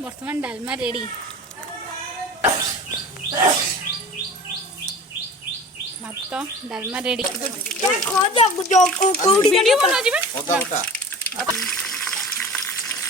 बर्तमान डालमा रेडी भात Dalma ready video बना जिबे ओदा ओदा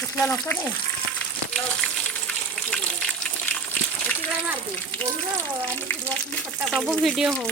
कितना लौका दे सब वीडियो हो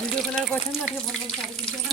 वीडियो कलर कोठन माटी भर भर सारी दिन ना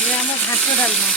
ये हम घास डालना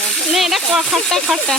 नहीं ना खट्टा खट्टा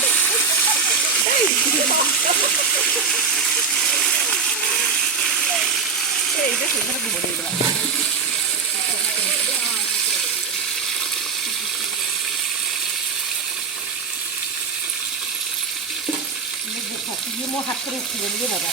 ये मो हाथ करे उठी ये बाबा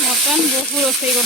मटन बहुत रोसई कर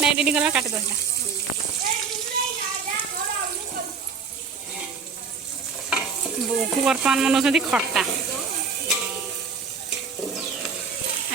नहीं रेडी कलर काट दो बोकू बर्तमान मनाउछन्ति खट्टा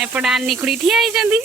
एपटे आनिकुड़ी ठिया होइछन्ति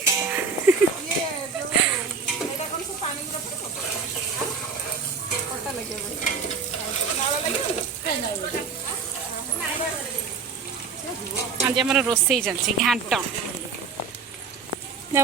आज आम रोसई चलती घाट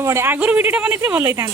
बड़े आगुरी भिडियो बनते भल होता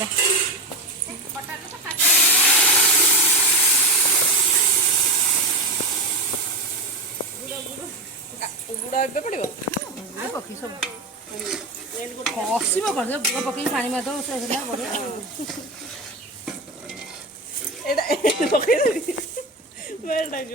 पकई पानी में तो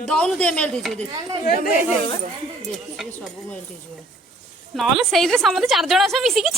दौनु दे मेल्ट हो दे सब मेल्ट हो ना से समझे 4 जन आस मिसिकी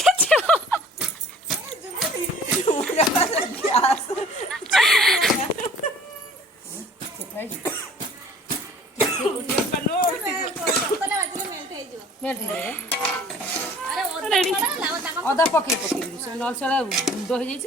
अदा पकई पकई नल सारा गुंड हो जाए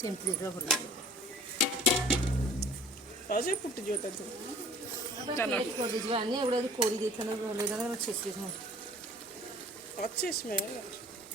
सेमती फुटज कोरी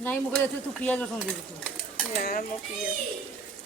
नहीं मुझे तू पियाज रसुन दे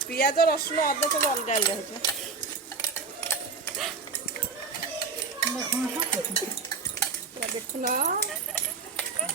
पियाज रसुन अदा सब अलग अलग देखना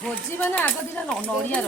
भोजी मैंने आग दिला नड़िया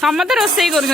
समते रोसई कर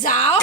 जाओ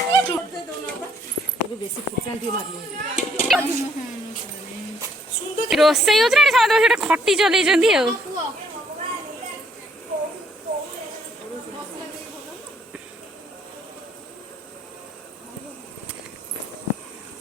बेसी रोसई हो समझ खटी चल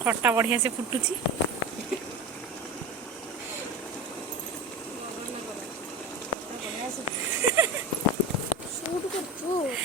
खट्टा बढ़िया से फुटुची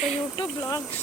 यूट्यूब ब्लॉग्स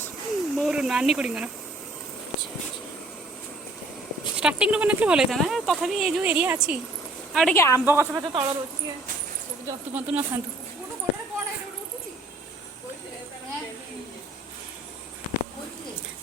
मोर नानी कुड़ींगर स्टार्टिंग बन भल होता ना तथापि ये जो एरिया अच्छी आगे आंब गछ फच तल रोचे जतु पतु न था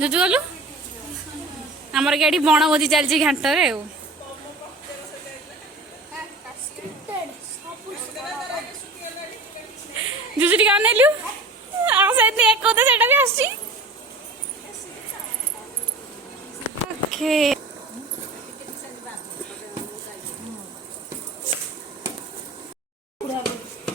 जुजु गलु आमर गाड़ी बण भोजी चलती घाटरे जुजु टी अनेलु एक कथा से भी आसी ओके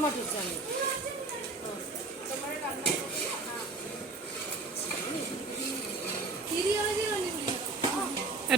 ଟମାଟୋ ଚାଲେ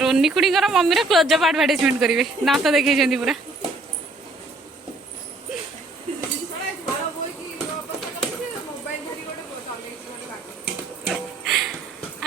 ରୋନି ଖୁଡିଙ୍କର ମମ୍ମିର କ୍ଲୋଜଅପ୍ ଆଡଭାର୍ଟାଇଜମେଣ୍ଟ କରିବେ ଦାନ୍ତ ଦେଖେଇଛନ୍ତି ପୁରା।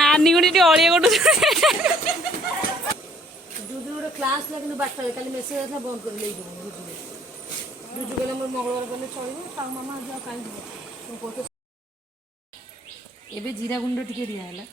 ଆନି ଗୁଡି ଟିକେ ଅଳିଆ କରୁଛୁ। ଜୁଜୁ ଗୋଟେ କ୍ଲାସ୍ ଥିଲା କିନ୍ତୁ ବାରଟାରେ କାଲି ମେସେଜ୍ ଆସିଲା ବନ୍ଦ କରି ନେଇଯିବ ଜୁଜୁ କହିଲେ ମୋର ମଙ୍ଗଳବାର ଗଲେ ଚଳିବ ଆଉ ମାମା ଆଜି ଆଉ କାହିଁ ଯିବ ମୁଁ କହୁଛି ଏବେ ଜିରା ଗୁଣ୍ଡ ଟିକେ ଦିଆହେଲା।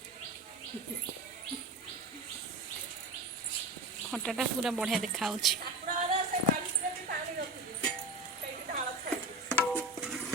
ଖଟାଟା ପୁରା ବଢିଆ ଦେଖାଯାଉଛି।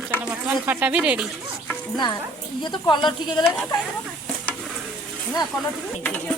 ଚଲ ବର୍ତ୍ତମାନ ଖଟା ବି ରେଡି। ନା ଇଏ ତ କଲର୍ ଟିକେ ଗଲାଣି ନା କଲର୍ ଟିକେ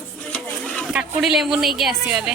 କାକୁଡି ଲେମ୍ବୁ ନେଇକି ଆସିଗଲେ।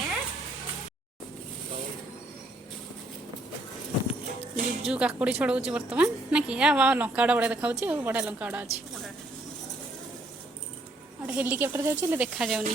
ଜୁଜୁ କାକୁଡି ଛଡଉଛି ବର୍ତ୍ତମାନ ନା କି ଲଙ୍କା ଗୁଡା ବଢିଆ ଦେଖାଯାଉଛି ଆଉ ବଢିଆ ଲଙ୍କା ଗୁଡା ଅଛି। ଗୋଟେ ହେଲିକପ୍ଟର ଯାଉଛି ହେଲେ ଦେଖାଯାଉନି।